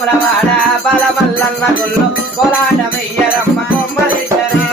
శ్రీయములవాడ బలమల్లన్న గుళ్ళు కోలాటమయ్యరమ్మ కొమ్మలిద్దరే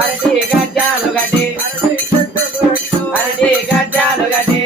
అరటి గజ్జాలు గట్టి అరటి గజ్జాలు గట్టి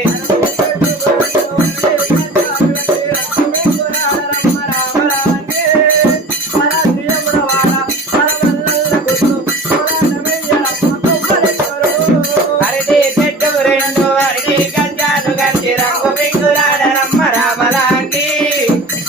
అరటి చెట్టుకు రెండు అరటి గజ్జాలు గట్టి రంగు పింగులాడరమ్మ రామలాంటి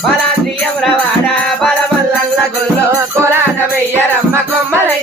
బల శ్రీయములవాడ బలమల్లన్న గుళ్ళు కోలాటమయ్యరమ్మ కొమ్మలై